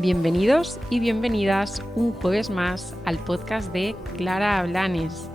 Bienvenidos y bienvenidas un jueves más al podcast de Clara Blanes.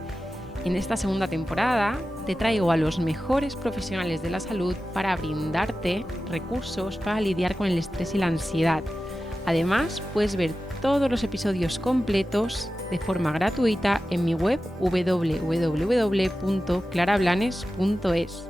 En esta segunda temporada te traigo a los mejores profesionales de la salud para brindarte recursos para lidiar con el estrés y la ansiedad. Además, puedes ver todos los episodios completos de forma gratuita en mi web www.clarablanes.es.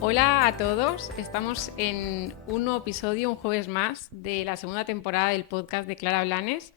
Hola a todos, estamos en un nuevo episodio, un jueves más, de la segunda temporada del podcast de Clara Blanes.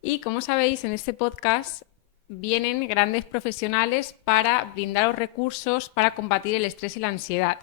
Y como sabéis, en este podcast vienen grandes profesionales para brindaros recursos para combatir el estrés y la ansiedad.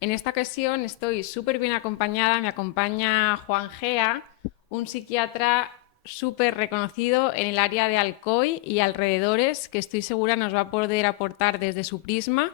En esta ocasión estoy súper bien acompañada, me acompaña Juan Gea, un psiquiatra súper reconocido en el área de Alcoy y alrededores, que estoy segura nos va a poder aportar desde su prisma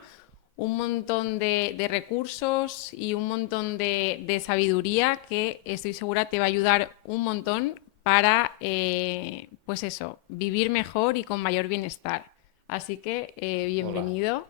un montón de recursos y un montón de sabiduría que estoy segura te va a ayudar un montón para, pues eso, vivir mejor y con mayor bienestar. Así que Hola, bienvenido.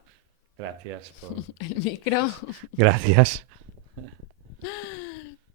gracias por... El micro. Gracias.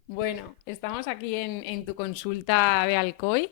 Bueno, estamos aquí en tu consulta de Alcoy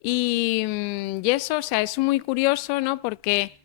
y eso, o sea, es muy curioso, ¿no? Porque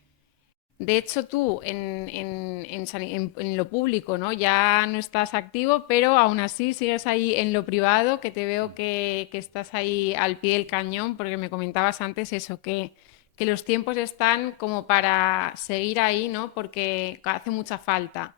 de hecho, tú en lo público, ¿no? Ya no estás activo, pero aún así sigues ahí en lo privado, que te veo que estás ahí al pie del cañón, porque me comentabas antes eso, que los tiempos están como para seguir ahí, ¿no? Porque hace mucha falta.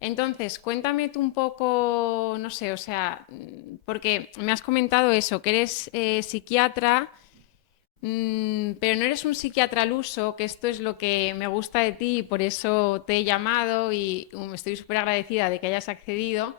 Entonces, cuéntame tú un poco, no sé, o sea, porque me has comentado eso, que eres psiquiatra. Pero no eres un psiquiatra al uso, que esto es lo que me gusta de ti y por eso te he llamado y estoy súper agradecida de que hayas accedido,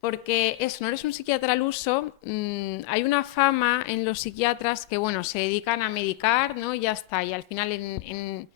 porque eso, no eres un psiquiatra al uso. Hay una fama en los psiquiatras que, bueno, se dedican a medicar, ¿no? Y ya está, y al final en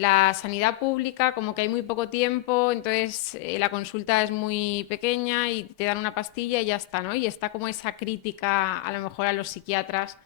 la sanidad pública como que hay muy poco tiempo, entonces la consulta es muy pequeña y te dan una pastilla y ya está, ¿no? Y está como esa crítica a lo mejor a los psiquiatras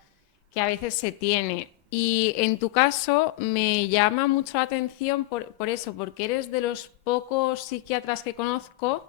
que a veces se tiene. Y en tu caso me llama mucho la atención por eso, porque eres de los pocos psiquiatras que conozco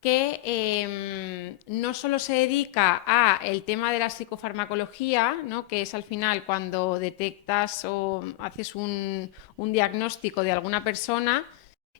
que no solo se dedica a el tema de la psicofarmacología, ¿no? Que es al final cuando detectas o haces un diagnóstico de alguna persona,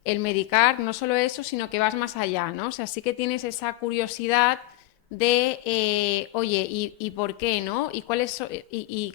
el medicar, no solo eso, sino que vas más allá, ¿no? O sea, sí que tienes esa curiosidad de, oye, ¿y por qué, no? ¿Y cuáles y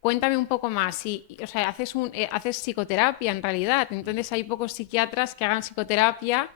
cuéntame un poco más. O sea, haces psicoterapia en realidad. Entonces hay pocos psiquiatras que hagan psicoterapia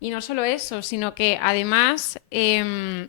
y no solo eso, sino que además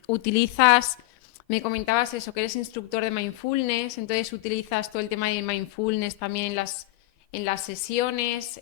utilizas, me comentabas eso, que eres instructor de mindfulness, entonces utilizas todo el tema de mindfulness también en las sesiones,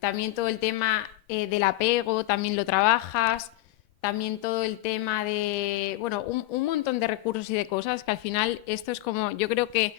también todo el tema del apego, también lo trabajas, también todo el tema de, bueno, un montón de recursos y de cosas que al final esto es como, yo creo que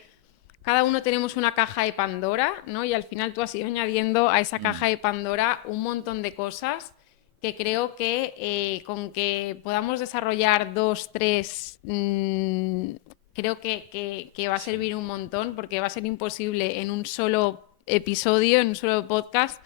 cada uno tenemos una caja de Pandora, ¿no? Y al final tú has ido añadiendo a esa caja Mm. de Pandora un montón de cosas que creo que con que podamos desarrollar dos, tres, creo que va a Sí. servir un montón porque va a ser imposible en un solo episodio, en un solo podcast,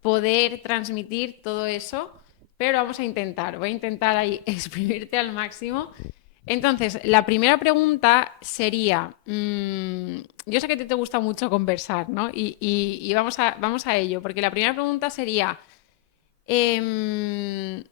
poder transmitir todo eso, pero vamos a intentar, voy a intentar ahí exprimirte al máximo. Entonces, la primera pregunta sería, yo sé que te gusta mucho conversar, ¿no? Y vamos a ello, porque la primera pregunta sería, em,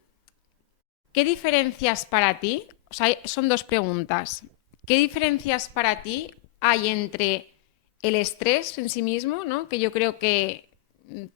¿qué diferencias para ti? O sea, son dos preguntas. ¿Qué diferencias para ti hay entre el estrés en sí mismo, ¿no? Que yo creo que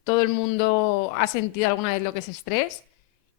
todo el mundo ha sentido alguna vez lo que es estrés,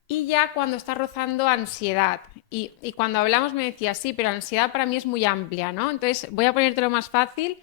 y ya cuando está rozando ansiedad. Y cuando hablamos me decía, sí, pero ansiedad para mí es muy amplia, ¿no? Entonces voy a ponértelo más fácil.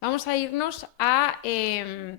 Vamos a irnos a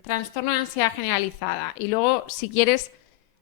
trastorno de ansiedad generalizada. Y luego, si quieres,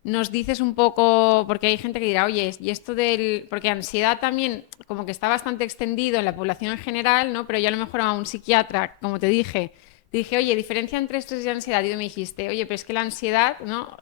nos dices un poco, porque hay gente que dirá, oye, y esto del. Porque ansiedad también, como que está bastante extendido en la población en general, ¿no? Pero yo a lo mejor a un psiquiatra, como te dije, oye, diferencia entre estrés y ansiedad. Y tú me dijiste, oye, pero es que la ansiedad, ¿no?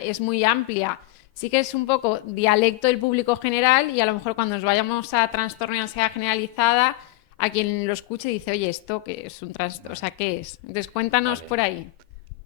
Es muy amplia. Sí que es un poco dialecto del público general y a lo mejor cuando nos vayamos a trastorno y ansiedad generalizada, a quien lo escuche dice, oye, ¿esto qué es un trastorno? O Vale, sea, ¿qué es? Entonces cuéntanos vale. por ahí.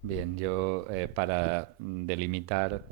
Bien, yo para delimitar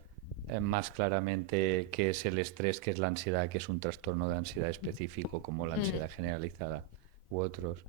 más claramente qué es el estrés, qué es la ansiedad, qué es un trastorno de ansiedad específico como la ansiedad generalizada u otros,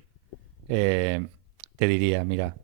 eh, te diría, mira,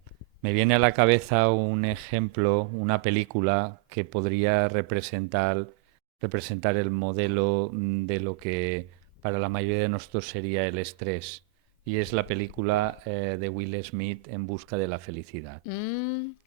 me viene a la cabeza un ejemplo, una película que podría representar el modelo de lo que para la mayoría de nosotros sería el estrés. Y es la película de Will Smith En busca de la felicidad.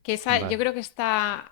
Que esa, yo Vale, creo que está,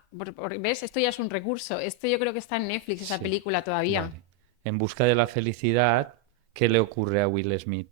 ¿ves? Esto ya es un recurso. Esto yo creo que está en Netflix, esa sí, película todavía. vale. En busca de la felicidad, ¿qué le ocurre a Will Smith?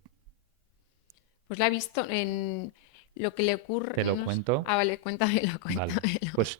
Pues la he visto en lo que le ocurre. ¿Te lo cuento? Ah, vale, cuéntamelo, Vale. cuéntamelo. Pues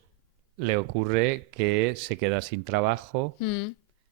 le ocurre que se queda sin trabajo, Mm,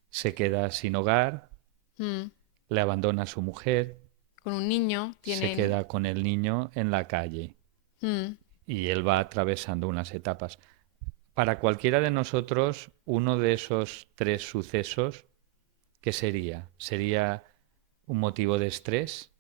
se queda sin hogar, mm. le abandona a su mujer, Con un niño se tienen. queda con el niño en la calle Mm, y él va atravesando unas etapas. Para cualquiera de nosotros, uno de esos tres sucesos, ¿qué sería? ¿Sería un motivo de estrés?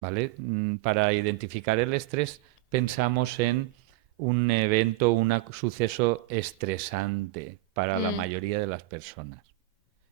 ¿Vale? Para identificar el estrés pensamos en un evento, un suceso estresante para la mm, mayoría de las personas.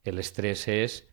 El estrés es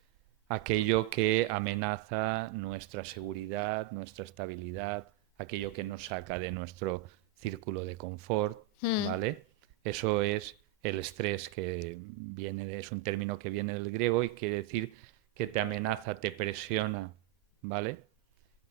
aquello que amenaza nuestra seguridad, nuestra estabilidad, aquello que nos saca de nuestro círculo de confort, mm, ¿vale? Eso es el estrés es un término que viene del griego y quiere decir que te amenaza, te presiona, ¿vale?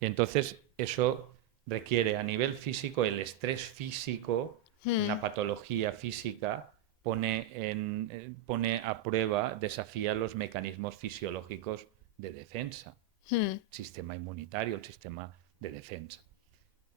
Y entonces eso requiere a nivel físico, el estrés físico, una mm, patología física, pone a prueba, desafía los mecanismos fisiológicos de defensa, mm, el sistema inmunitario, el sistema de defensa.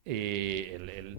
Y el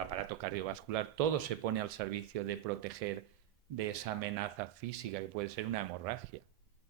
aparato cardiovascular, todo se pone al servicio de proteger de esa amenaza física que puede ser una hemorragia,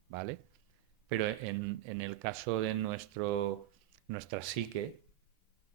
¿vale? Pero en el caso de nuestra psique,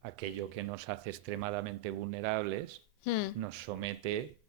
aquello que nos hace extremadamente vulnerables, mm. nos somete,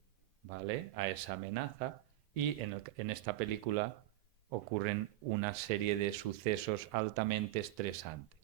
¿vale?, a esa amenaza y en esta película ocurren una serie de sucesos altamente estresantes,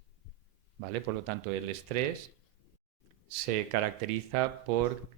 ¿vale? Por lo tanto, el estrés se caracteriza por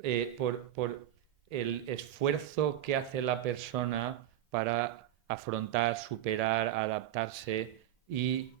el esfuerzo que hace la persona para afrontar, superar, adaptarse y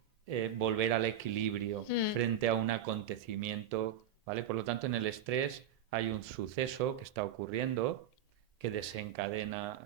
volver al equilibrio Mm, frente a un acontecimiento, ¿vale? Por lo tanto, en el estrés hay un suceso que está ocurriendo, que desencadena,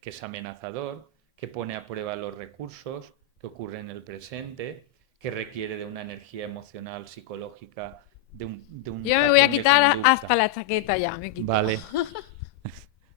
que es amenazador, que pone a prueba los recursos, que ocurre en el presente, que requiere de una energía emocional, psicológica, de un Yo me voy a patrón de quitar hasta conducta, la chaqueta ya, me quito. ¿vale?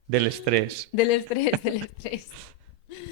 Del estrés. Del estrés, del estrés.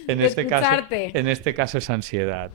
En De este caso, escucharte. en este caso es ansiedad.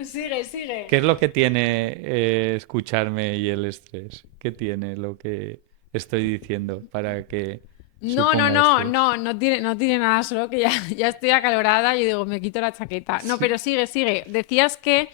Sigue, sigue. ¿Qué es lo que tiene escucharme y el estrés? ¿Qué tiene lo que estoy diciendo para que No, no, suponga no, estrés? no, no tiene nada, solo que ya, ya estoy acalorada y digo, me quito la chaqueta. No, Sí, pero sigue, sigue. Decías que,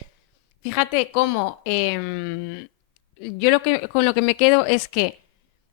fíjate cómo, yo con lo que me quedo es que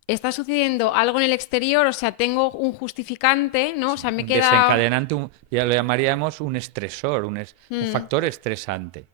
está sucediendo algo en el exterior, o sea, tengo un justificante, ¿no? O sí. sea, me Un queda... desencadenante, ya lo llamaríamos un estresor, un Mm, factor estresante,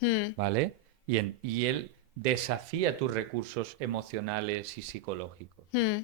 mm, ¿vale? Y él desafía tus recursos emocionales y psicológicos. mm,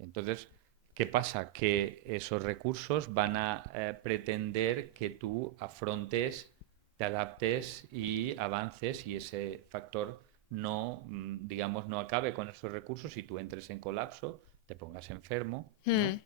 Entonces, ¿qué pasa? Que esos recursos van a pretender que tú afrontes, te adaptes y avances y ese factor no, digamos, no acabe con esos recursos y tú entres en colapso, te pongas enfermo, ¿no? mm.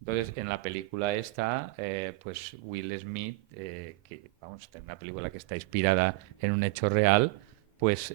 Entonces, en la película esta, pues Will Smith, que vamos, es una película que está inspirada en un hecho real, pues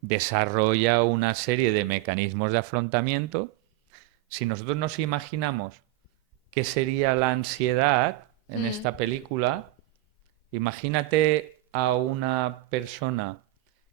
desarrolla una serie de mecanismos de afrontamiento. Si nosotros nos imaginamos qué sería la ansiedad en Mm, esta película, imagínate a una persona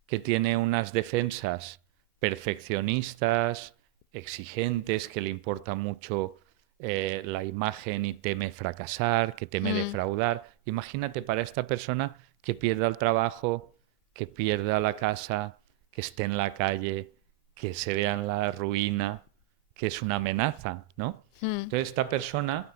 que tiene unas defensas perfeccionistas, exigentes, que le importa mucho la imagen y teme fracasar, que teme mm, defraudar. Imagínate para esta persona que pierda el trabajo, que pierda la casa, que esté en la calle, que se vea en la ruina, que es una amenaza, ¿no? mm. Entonces esta persona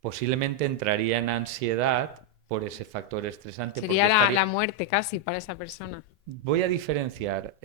posiblemente entraría en ansiedad por ese factor estresante, porque Sería la estaría... muerte casi para esa persona. Voy a diferenciar.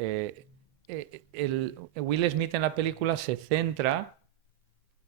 Will Smith en la película se centra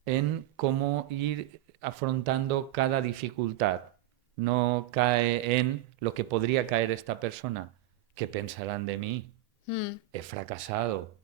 en cómo ir afrontando cada dificultad. No cae en lo que podría caer esta persona. ¿Qué pensarán de mí? Mm. He fracasado,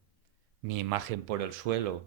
mi imagen por el suelo,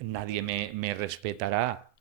nadie me respetará.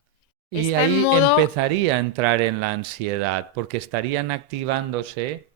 Y Está en ahí modo, empezaría a entrar en la ansiedad, porque estarían activándose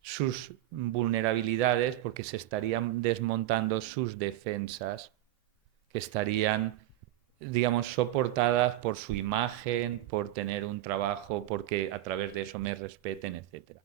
sus vulnerabilidades, porque se estarían desmontando sus defensas, que estarían, digamos, soportadas por su imagen, por tener un trabajo, porque a través de eso me respeten, etcétera.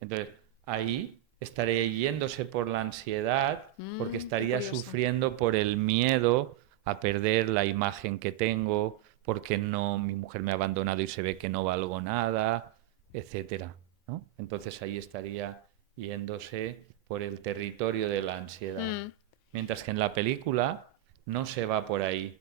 Entonces, ahí estaría yéndose por la ansiedad, porque qué estaría curioso. sufriendo por el miedo a perder la imagen que tengo, porque no, mi mujer me ha abandonado y se ve que no valgo nada, etcétera, ¿no? Entonces ahí estaría yéndose por el territorio de la ansiedad. Mm. Mientras que en la película no se va por ahí.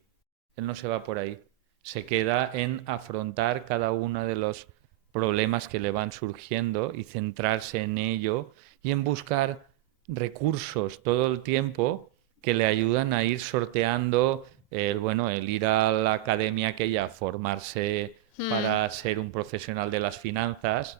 Él no se va por ahí. Se queda en afrontar cada uno de los problemas que le van surgiendo y centrarse en ello y en buscar recursos todo el tiempo que le ayudan a ir sorteando el ir a la academia aquella, formarse Mm. para ser un profesional de las finanzas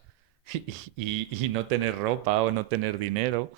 y no tener ropa o no tener dinero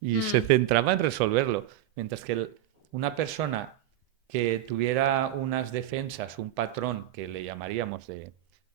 y se Mm. centraba en resolverlo. Mientras que una persona que tuviera unas defensas, un patrón que le llamaríamos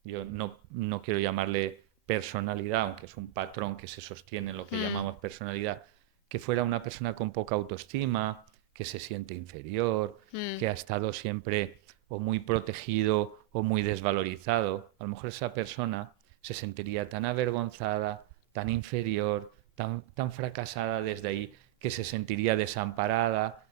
yo no quiero llamarle personalidad, aunque es un patrón que se sostiene en lo que Mm. llamamos personalidad, que fuera una persona con poca autoestima, que se siente inferior, Mm. que ha estado siempre o muy protegido o muy desvalorizado. A lo mejor esa persona se sentiría tan avergonzada, tan inferior, tan fracasada desde ahí, que se sentiría desamparada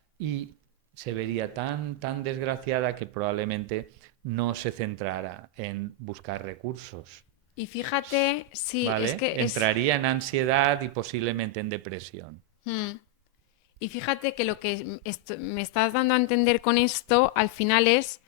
y se vería tan desgraciada que probablemente no se centrara en buscar recursos, Y fíjate, sí, es ¿vale? que es... Entraría en ansiedad y posiblemente en depresión. Mm. Y fíjate que lo que me estás dando a entender con esto, al final es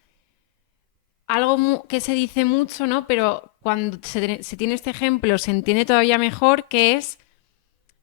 algo que se dice mucho, ¿no? Pero cuando se tiene este ejemplo se entiende todavía mejor, que es,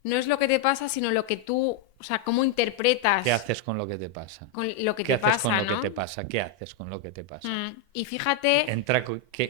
no es lo que te pasa, sino lo que tú, o sea, cómo ¿Qué interpretas haces con lo que te pasa? con lo que ¿Qué te haces con pasa, lo que ¿no? te pasa? ¿Qué haces con lo que te pasa? Y fíjate,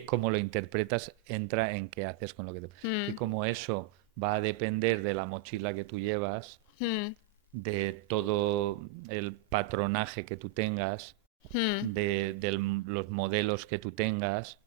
Cómo lo interpretas, entra en qué haces con lo que te pasa. Y mm, como eso va a depender de la mochila que tú llevas, mm, de todo el patronaje que tú tengas, mm, de los modelos que tú tengas,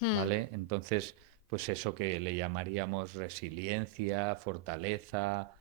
mm. ¿vale? Entonces, pues eso que le llamaríamos resiliencia, fortaleza,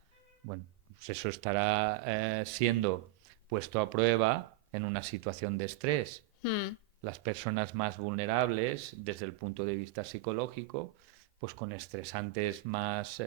bueno, pues eso estará siendo puesto a prueba en una situación de estrés. Mm. Las personas más vulnerables, desde el punto de vista psicológico, pues con estresantes más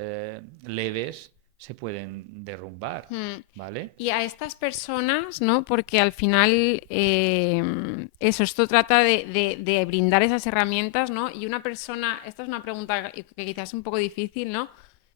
leves se pueden derrumbar, Mm. ¿vale? Y a estas personas, ¿no? Porque al final, eso, esto trata de brindar esas herramientas, ¿no? Y una persona, esta es una pregunta que quizás es un poco difícil, ¿no?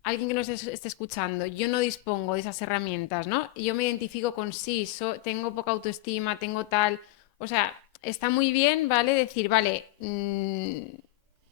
Alguien que nos esté escuchando, yo no dispongo de esas herramientas, ¿no? Y yo me identifico con sí, tengo poca autoestima, tengo tal. O sea, está muy bien, ¿vale? Decir, vale,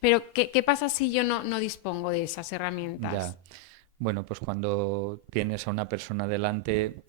pero ¿qué pasa si yo no dispongo de esas herramientas? Ya. Bueno, pues cuando tienes a una persona delante,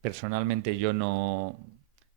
personalmente yo no,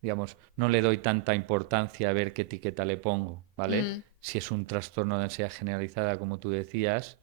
digamos, no le doy tanta importancia a ver qué etiqueta le pongo, ¿vale? Mm, Si es un trastorno de ansiedad generalizada, como tú decías,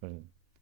pues,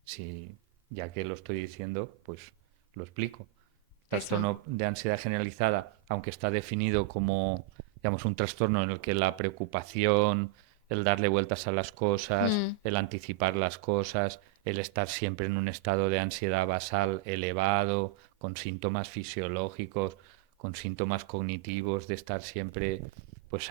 si, ya que lo estoy diciendo, pues lo explico. eso. Trastorno de ansiedad generalizada, aunque está definido como, digamos, un trastorno en el que la preocupación, el darle vueltas a las cosas, Mm, el anticipar las cosas, el estar siempre en un estado de ansiedad basal elevado, con síntomas fisiológicos, con síntomas cognitivos, de estar siempre pues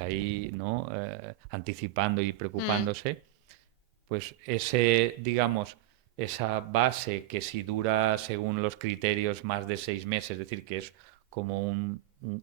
ahí, ¿no? Anticipando y mm, preocupándose, pues ese, digamos, esa base que si dura según los criterios más de 6 meses, es decir, que es como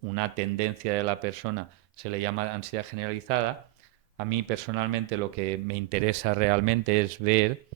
una tendencia de la persona, se le llama ansiedad generalizada. A mí personalmente lo que me interesa realmente es ver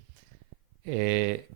eh,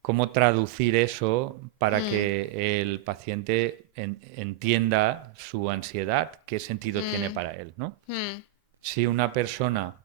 cómo traducir eso para mm, que el paciente entienda su ansiedad, qué sentido tiene mm, para él, ¿no? mm. Si una persona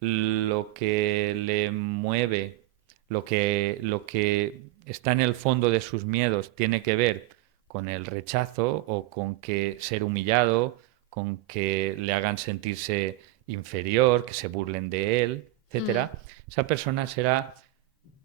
lo que le mueve, lo que está en el fondo de sus miedos tiene que ver con el rechazo o con que ser humillado, con que le hagan sentirse inferior, que se burlen de él, mm, etcétera, esa persona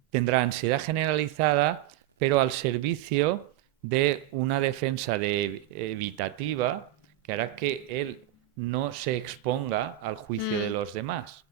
tendrá ansiedad generalizada, pero al servicio de una defensa evitativa que hará que él no se exponga al juicio de mm, los demás,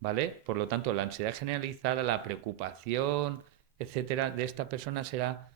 ¿vale? Por lo tanto, la ansiedad generalizada, la preocupación, etcétera, de esta persona será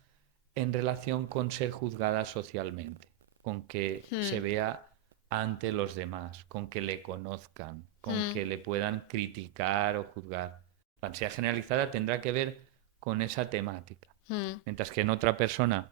en relación con ser juzgada socialmente, con que se mm, vea ante los demás, con que le conozcan, con mm, que le puedan criticar o juzgar. La ansiedad generalizada tendrá que ver con esa temática. mm, Mientras que en otra persona,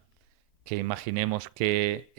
que imaginemos que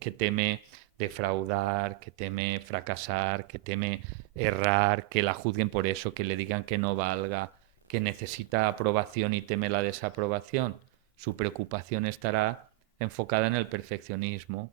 que teme defraudar, que teme fracasar, que teme errar, que la juzguen por eso, que le digan que no valga, que necesita aprobación y teme la desaprobación, su preocupación estará enfocada en el perfeccionismo,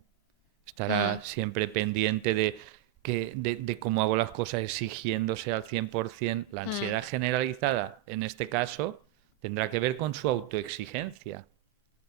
estará mm, siempre pendiente de cómo hago las cosas exigiéndose al 100%. La mm, ansiedad generalizada, en este caso, tendrá que ver con su autoexigencia,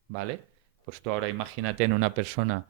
¿vale? Pues tú ahora imagínate en una persona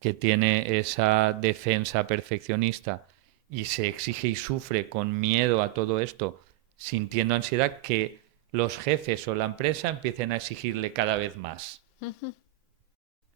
que tiene esa defensa perfeccionista y se exige y sufre con miedo a todo esto, sintiendo ansiedad, que los jefes o la empresa empiecen a exigirle cada vez más. ujú,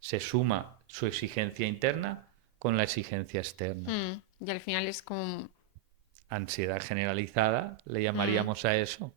Se suma su exigencia interna con la exigencia externa. Y al final es como... Ansiedad generalizada, le mm, llamaríamos a eso.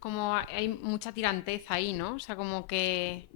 como hay mucha tiranteza ahí, ¿no? O sea, como que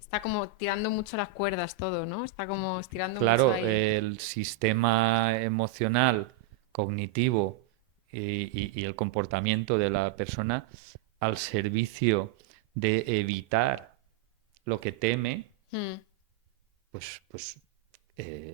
está como tirando mucho las cuerdas todo, ¿no? Está como estirando mucho Claro, ahí. el sistema emocional, cognitivo y el comportamiento de la persona al servicio de evitar lo que teme, Mm, pues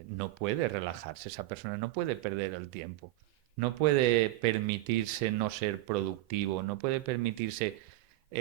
no puede relajarse. Esa persona no puede perder el tiempo, no puede permitirse no ser productivo, no puede permitirse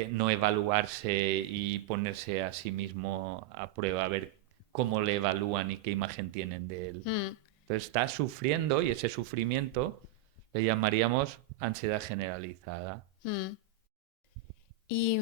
no evaluarse y ponerse a sí mismo a prueba, a ver cómo le evalúan y qué imagen tienen de él. mm, Entonces está sufriendo y ese sufrimiento le llamaríamos ansiedad generalizada. mm. Y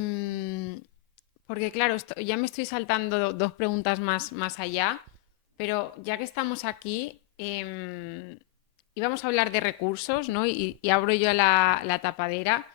porque claro, ya me estoy saltando dos preguntas más allá, pero ya que estamos aquí, íbamos a hablar de recursos, ¿no? Y abro yo la tapadera.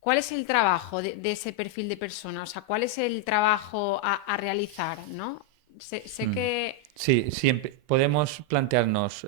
¿Cuál es el trabajo de ese perfil de persona? O sea, ¿cuál es el trabajo a realizar, ¿no? Sé Mm. que... Sí, siempre podemos plantearnos,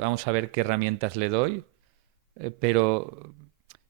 vamos a ver qué herramientas le doy, pero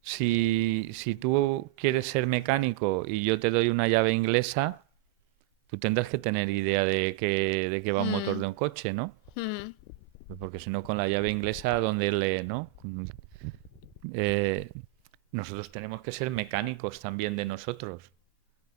si tú quieres ser mecánico y yo te doy una llave inglesa, tú tendrás que tener idea de qué va un motor mm, de un coche, ¿no? mm, Porque si no, con la llave inglesa, ¿dónde lee, no? Eh, nosotros tenemos que ser mecánicos también de nosotros.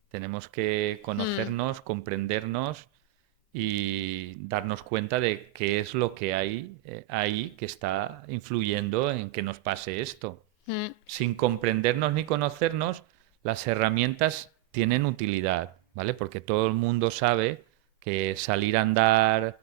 Tenemos que mm, conocernos, comprendernos y darnos cuenta de qué es lo que hay ahí que está influyendo en que nos pase esto. mm, Sin comprendernos ni conocernos, las herramientas tienen utilidad, ¿vale? Porque todo el mundo sabe que salir a andar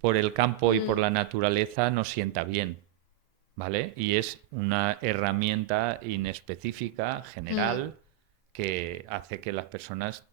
por el campo y por mm, la naturaleza nos sienta bien, ¿vale? Y es una herramienta inespecífica, mm, general, que hace que las personas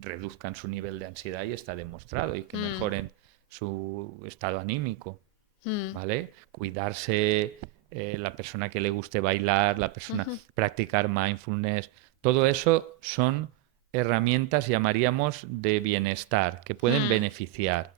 reduzcan su nivel de ansiedad y está demostrado, y que mm, mejoren su estado anímico, mm, ¿vale? Cuidarse, la persona que le guste bailar, la persona ujú, practicar mindfulness, todo eso son herramientas, llamaríamos, de bienestar, que pueden mm. beneficiar,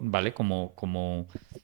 ¿vale?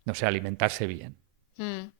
No sé, alimentarse bien. Mm.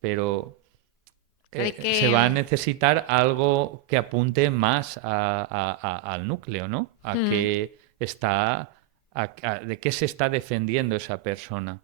Pero Hay se que... va a necesitar algo que apunte más al núcleo, ¿no? mm, De qué se está defendiendo esa persona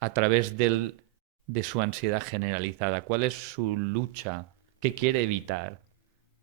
a través de su ansiedad generalizada. ¿Cuál es su lucha? ¿Qué quiere evitar?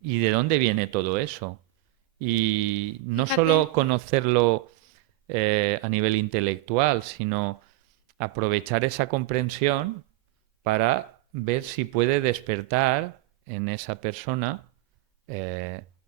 ¿Y de dónde viene todo eso? Y no Fíjate, solo conocerlo a nivel intelectual, sino aprovechar esa comprensión para ver si puede despertar en esa persona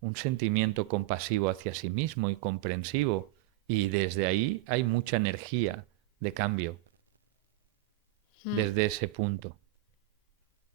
un sentimiento compasivo hacia sí mismo y comprensivo. Y desde ahí hay mucha energía de cambio, mm, desde ese punto.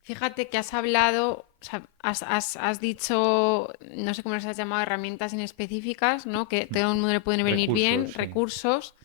fíjate que has hablado. o sea, has dicho, no sé cómo las has llamado, herramientas inespecíficas, ¿no? Que todo el mundo le pueden venir bien, Recursos, sí. recursos.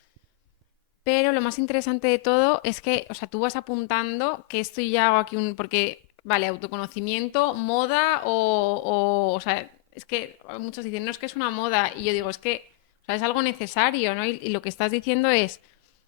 Pero lo más interesante de todo es que, o sea, tú vas apuntando que esto ya hago aquí un, porque, vale, autoconocimiento, moda o sea, es que muchos dicen, no es que es una moda, y yo digo, es que, o sea, es algo necesario, ¿no? Y lo que estás diciendo es,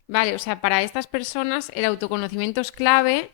vale, o sea, para estas personas el autoconocimiento es clave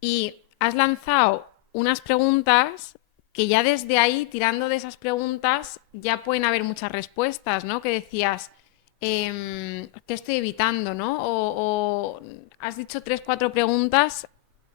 y has lanzado unas preguntas que ya desde ahí, tirando de esas preguntas, ya pueden haber muchas respuestas, ¿no? Que decías, ¿qué estoy evitando, ¿no? O has dicho tres, cuatro preguntas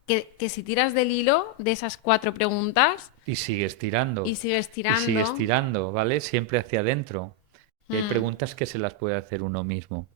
que si tiras del hilo de esas cuatro preguntas Y sigues y tirando, sigues y sigues tirando. tirando, ¿vale? Siempre hacia adentro. Y hay mm, preguntas que se las puede hacer uno mismo,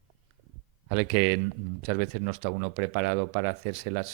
¿vale? Que muchas veces no está uno preparado para hacérselas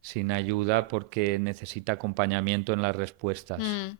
sin ayuda porque necesita acompañamiento en las respuestas. mm,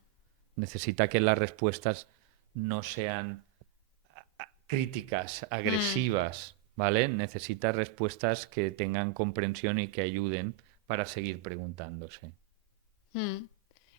Necesita que las respuestas no sean críticas, mm, agresivas, ¿vale? Necesita respuestas que tengan comprensión y que ayuden para seguir preguntándose. mm.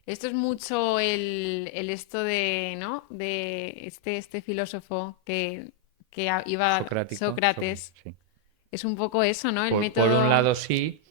Esto es mucho el esto de, ¿no? De este filósofo que iba Socrático, Sócrates. sí. Es un poco eso, ¿no? El Por un método. lado sí,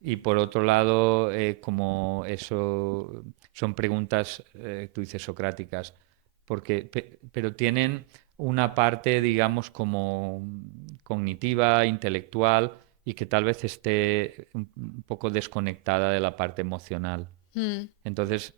y por otro lado, como eso son preguntas, tú dices socráticas, pero tienen una parte, digamos, como cognitiva, intelectual, y que tal vez esté un poco desconectada de la parte emocional. Mm, Entonces,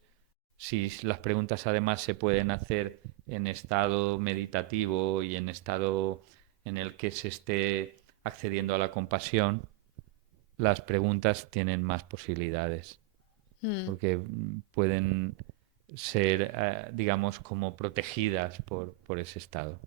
si las preguntas además se pueden hacer en estado meditativo y en estado en el que se esté accediendo a la compasión, las preguntas tienen más posibilidades, mm. porque pueden ser, digamos, como protegidas por ese estado.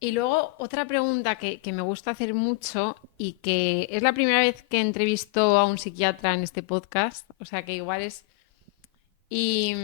Y luego otra pregunta que me gusta hacer mucho y que es la primera vez que entrevisto a un psiquiatra en este podcast, o sea que igual es. Y,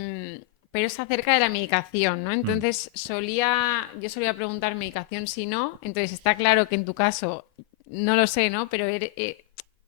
pero es acerca de la medicación, ¿no? Mm. Entonces yo solía preguntar medicación si no, entonces está claro que en tu caso no lo sé, ¿no? Pero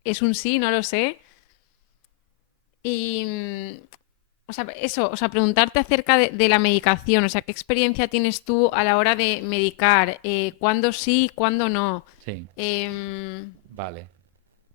es un sí, no lo sé. Y, o sea, eso, o sea, preguntarte acerca de la medicación, o sea, ¿qué experiencia tienes tú a la hora de medicar? ¿Cuándo sí, cuándo no? Sí, Em, vale.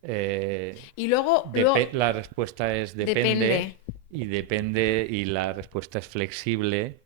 Eh, y luego, la respuesta es depende. depende y la respuesta es flexible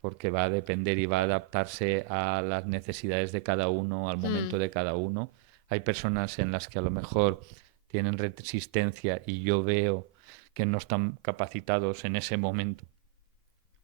porque va a depender y va a adaptarse a las necesidades de cada uno, al Mm, momento de cada uno. Hay personas en las que a lo mejor tienen resistencia y yo veo que no están capacitados en ese momento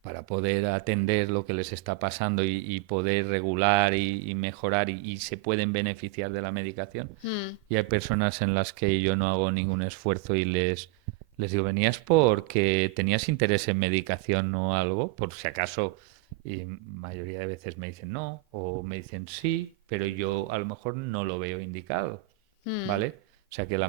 para poder atender lo que les está pasando y poder regular y mejorar y se pueden beneficiar de la medicación. mm, Y hay personas en las que yo no hago ningún esfuerzo y les digo, ¿venías porque tenías interés en medicación o algo? Por si acaso, y mayoría de veces me dicen no, o me dicen sí, pero yo a lo mejor no lo veo indicado, mm, ¿vale? O sea que la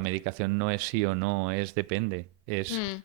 medicación no es sí o no, es depende. mm,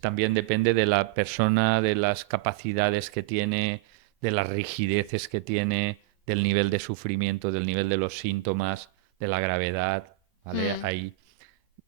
También depende de la persona, de las capacidades que tiene, de las rigideces que tiene, del nivel de sufrimiento, del nivel de los síntomas, de la gravedad, ¿vale? mm. Hay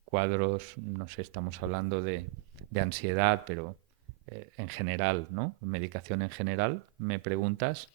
cuadros, no sé, estamos hablando de ansiedad, pero en general, ¿no? Medicación en general, me preguntas.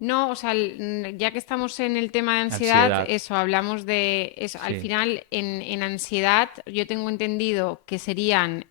No, o sea, ya que estamos en el tema de ansiedad, Ansiedad, eso, hablamos de eso. Al sí, final, en ansiedad, yo tengo entendido que serían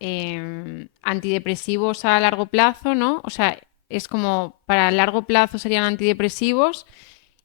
antidepresivos a largo plazo, ¿no? O sea, es como para largo plazo serían antidepresivos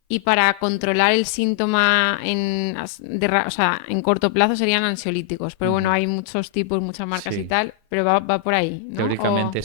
y para controlar el síntoma o sea, en corto plazo serían ansiolíticos. Pero bueno, ujú, hay muchos tipos, muchas marcas y sí. tal, pero va por ahí, ¿no? O Teóricamente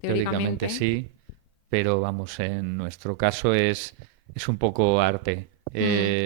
teóricamente. sí, pero vamos, en nuestro caso es un poco arte, Mm,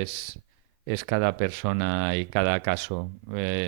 es cada persona y cada caso,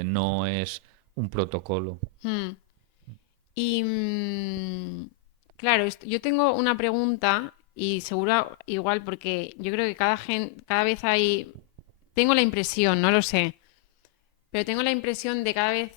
no es un protocolo. mm. Y claro, yo tengo una pregunta y seguro igual porque yo creo que cada vez tengo la impresión, no lo sé, pero tengo la impresión de cada vez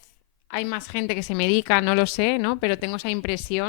hay más gente que se medica, no lo sé, ¿no? Pero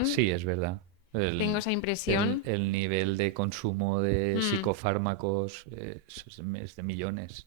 Sí, es verdad. tengo esa impresión. El nivel de consumo de Mm. psicofármacos es de millones,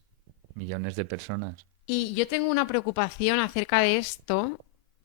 millones de personas. Y yo tengo una preocupación acerca de esto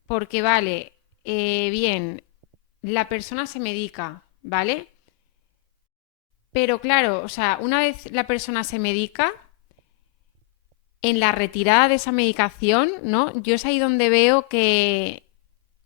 porque vale, bien, la persona se medica, ¿vale? Pero claro, o sea, una vez la persona se medica, en la retirada de esa medicación, ¿no? Yo es ahí donde veo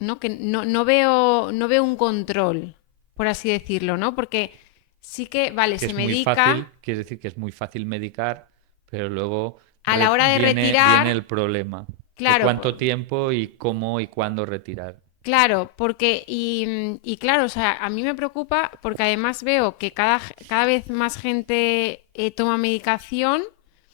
no veo un control, por así decirlo, ¿no? Porque sí que, vale, Que se es muy medica, fácil, quiere decir que es muy fácil medicar, pero luego a la hora de viene retirar, el problema de claro, cuánto tiempo y cómo y cuándo retirar. claro, porque, y claro, o sea, a mí me preocupa porque además veo que cada vez más gente toma medicación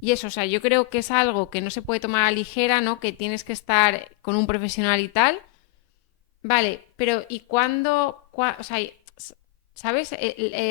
y eso, o sea, yo creo que es algo que no se puede tomar a la ligera, ¿no? Que tienes que estar con un profesional y tal. Vale, pero ¿y cuándo, o sea, ¿sabes?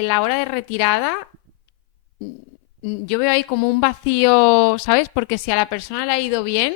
La hora de retirada, yo veo ahí como un vacío, ¿sabes? Porque si a la persona le ha ido bien,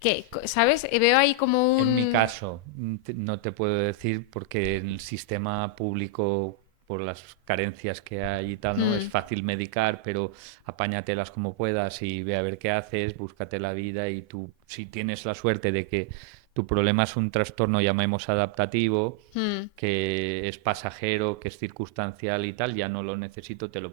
que, ¿sabes? Veo ahí como En mi un... caso, no te puedo decir porque en el sistema público, por las carencias que hay y tal, ¿no? Es Hmm, fácil medicar, pero apáñatelas como puedas y ve a ver qué haces, búscate la vida y tú, si tienes la suerte de que tu problema es un trastorno, llamemos adaptativo, hmm, que es pasajero, que es circunstancial y tal, ya no lo necesito, te lo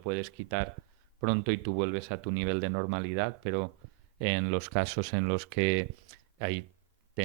puedes quitar pronto y tú vuelves a tu nivel de normalidad, pero en los casos en los que hay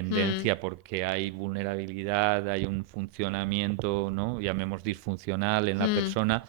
hmm, tendencia porque hay vulnerabilidad, hay un funcionamiento, ¿no? Llamemos disfuncional en la hmm, persona.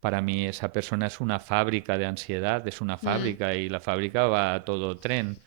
Para mí esa persona es una fábrica de ansiedad, es una hmm, fábrica y la fábrica va a todo tren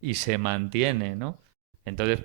y se mantiene, ¿no? Entonces,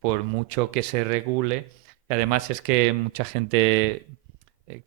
por mucho que se regule, y además es que mucha gente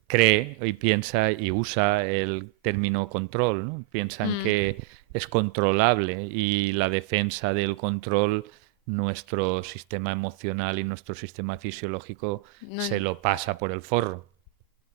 cree y piensa y usa el término control, ¿no? Piensan hmm. que es controlable y la defensa del control, nuestro sistema emocional y nuestro sistema fisiológico No, se lo pasa por el forro,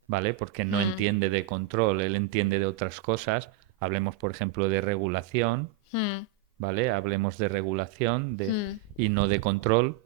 ¿vale? Porque no hmm, entiende de control, él entiende de otras cosas. Hablemos, por ejemplo, de regulación, hmm, ¿vale? Hablemos de regulación hmm, y no de control.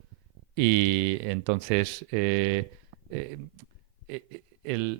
Y entonces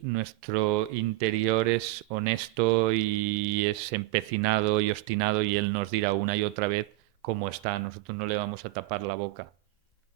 nuestro interior es honesto y es empecinado y obstinado y él nos dirá una y otra vez cómo está. Nosotros no le vamos a tapar la boca,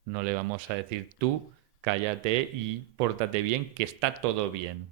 no le vamos a decir tú cállate y pórtate bien, que está todo bien,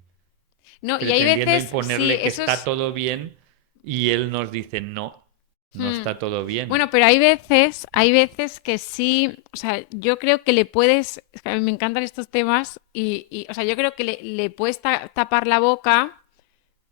No, y hay pretendiendo veces, sí, imponerle que eso está es... todo bien y él nos dice no, no hmm. está todo bien. Bueno, pero hay veces que sí, o sea, yo creo que le puedes, es que a mí me encantan estos temas o sea, yo creo que le puedes tapar la boca,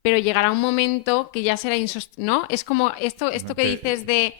pero llegará un momento que ya será insostenible, ¿no? Es como esto No que te- dices de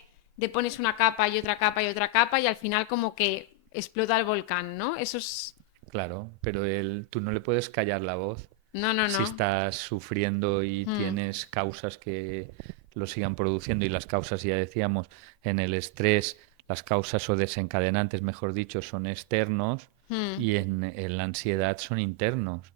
pones una capa y otra capa y otra capa y al final como que explota el volcán, ¿no? Eso es... Claro, pero tú no le puedes callar la voz No, no, si no. estás sufriendo y Hmm, tienes causas que lo sigan produciendo y las causas, ya decíamos, en el estrés, las causas o desencadenantes, mejor dicho, son externos hmm, y en la ansiedad son internos.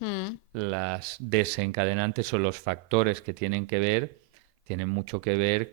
hmm, Las desencadenantes o los factores que tienen que ver, tienen mucho que ver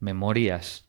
memorias,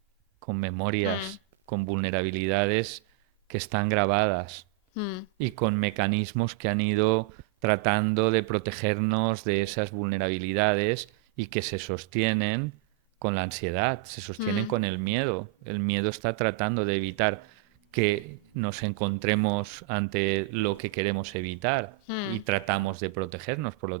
con hmm, memorias, con vulnerabilidades que están grabadas hmm, y con mecanismos que han ido tratando de protegernos de esas vulnerabilidades y que se sostienen con la ansiedad, se sostienen hmm, con el miedo. El miedo está tratando de evitar que nos encontremos ante lo que queremos evitar y hmm, tratamos de protegernos. Por lo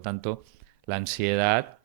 tanto, la ansiedad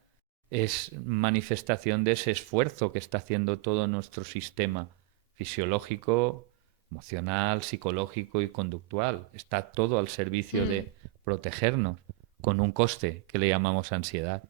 es manifestación de ese esfuerzo que está haciendo todo nuestro sistema fisiológico, emocional, psicológico y conductual. Está todo al servicio hmm. de protegernos con un coste que le llamamos ansiedad.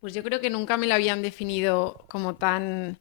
Pues yo creo que nunca me lo habían definido como tan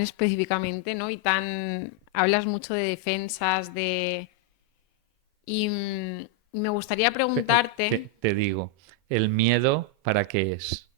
específicamente, ¿no? Y tan, hablas mucho de defensas, y me gustaría preguntarte Te digo, ¿el miedo para qué es?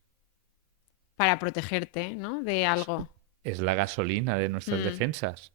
para protegerte, ¿no? De algo. Es la gasolina de nuestras Mm, defensas.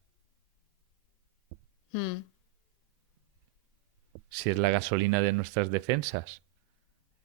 mm, Si es la gasolina de nuestras defensas,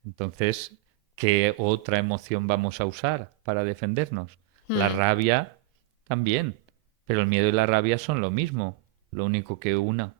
entonces, ¿qué otra emoción vamos a usar para defendernos? La mm. rabia también, pero el miedo y la rabia son lo mismo, lo único que una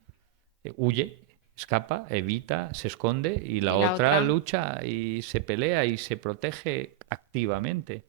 huye, escapa, evita, se esconde y Y la la otra otra. lucha y se pelea y se protege activamente.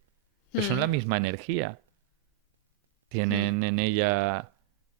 Pero son la Mm, misma energía. Tienen en ella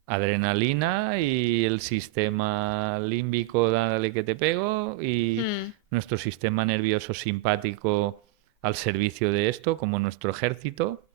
adrenalina y el sistema límbico, dale que te pego, y Mm, nuestro sistema nervioso simpático al servicio de esto, como nuestro ejército,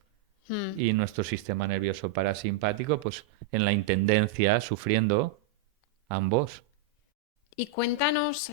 mm. y nuestro sistema nervioso parasimpático, pues en la intendencia, sufriendo ambos. Y cuéntanos,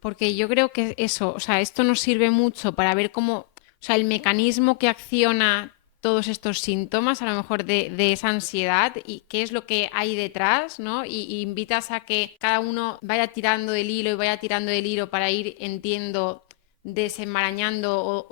porque yo creo que eso, o sea, esto nos sirve mucho para ver cómo, o sea, el mecanismo que acciona todos estos síntomas, a lo mejor de esa ansiedad y qué es lo que hay detrás, ¿no? Y invitas a que cada uno vaya tirando del hilo y vaya tirando del hilo para ir, entiendo, desenmarañando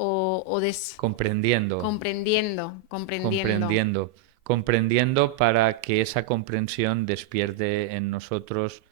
Comprendiendo, comprendiendo. comprendiendo, comprendiendo para que esa comprensión despierte en nosotros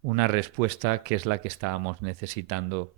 una respuesta que es la que estábamos necesitando,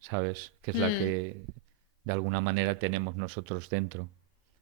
¿sabes? Que es la Mm. que de alguna manera tenemos nosotros dentro.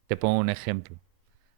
Te pongo un ejemplo.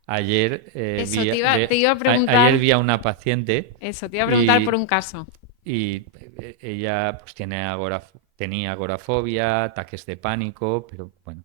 Ayer, Eso, te iba a ayer preguntar, vi a una paciente eso, te iba a preguntar por y, un caso. ella pues tenía agorafobia, ataques de pánico, pero bueno,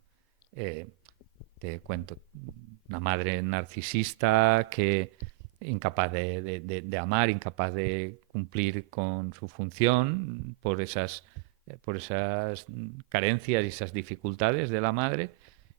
eh, te cuento, una madre narcisista que incapaz de amar, incapaz de cumplir con su función por esas carencias y esas dificultades de la madre.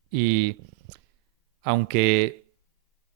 Y aunque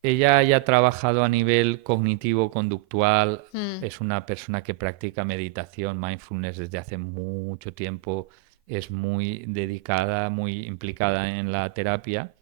ella haya trabajado a nivel cognitivo-conductual, Mm, es una persona que practica meditación, mindfulness desde hace mucho tiempo, es muy dedicada, muy implicada en la terapia.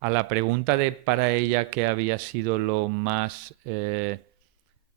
A la pregunta de para ella qué había sido lo más,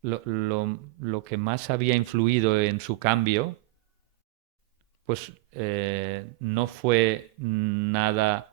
lo que más había influido en su cambio, pues no fue nada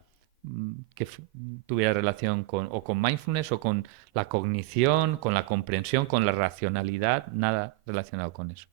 tuviera relación con mindfulness o con la cognición, con la comprensión, con la racionalidad, nada relacionado con eso.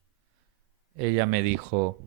Ella me dijo,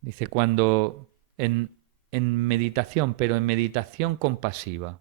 dice, cuando en meditación, pero en meditación compasiva,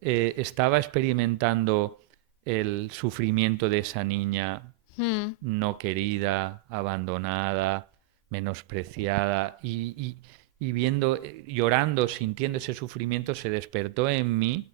estaba experimentando el sufrimiento de esa niña mm, no querida, abandonada, menospreciada y viendo, llorando, sintiendo ese sufrimiento, se despertó en mí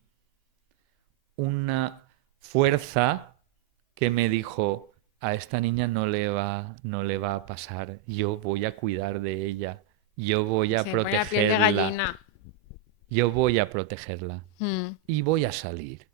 una fuerza que me dijo, a esta niña no le va a pasar, yo voy a cuidar de ella, yo voy a se me pone la piel de protegerla, gallina. yo voy a protegerla Mm, y voy a salir,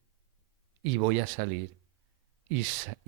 y voy a salir. Y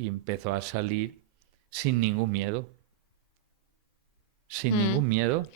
empezó a salir sin ningún miedo, sin mm. ningún miedo. O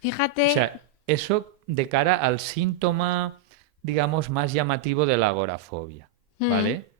Fíjate, sea, eso de cara al síntoma, digamos, más llamativo de la agorafobia, mm, ¿vale?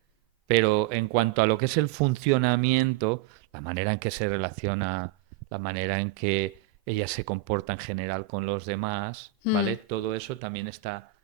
Pero en cuanto a lo que es el funcionamiento, la manera en que se relaciona, la manera en que ella se comporta en general con los demás, mm, ¿vale? Todo eso también está,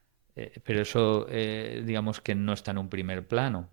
pero eso, digamos que no está en un primer plano.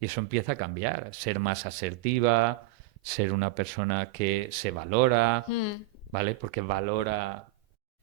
Y eso empieza a cambiar, ser más asertiva, ser una persona que se valora, mm. ¿vale? Porque valora,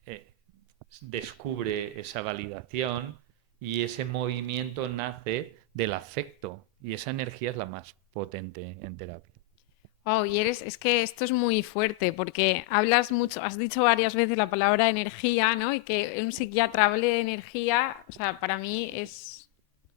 eh, descubre esa validación y ese movimiento nace del afecto y esa energía es la más potente en terapia. Oh, y es que esto es muy fuerte porque hablas mucho, has dicho varias veces la palabra energía, ¿no? Y que un psiquiatra hable de energía, o sea, para mí es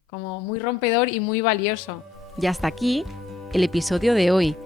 como muy rompedor y muy valioso. Y hasta aquí el episodio de hoy.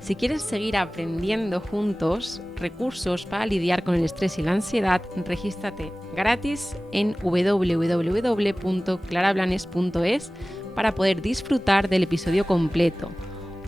Si quieres seguir aprendiendo juntos recursos para lidiar con el estrés y la ansiedad, regístrate gratis en www.clarablanes.es para poder disfrutar del episodio completo.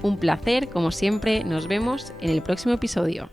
Un placer, como siempre, nos vemos en el próximo episodio.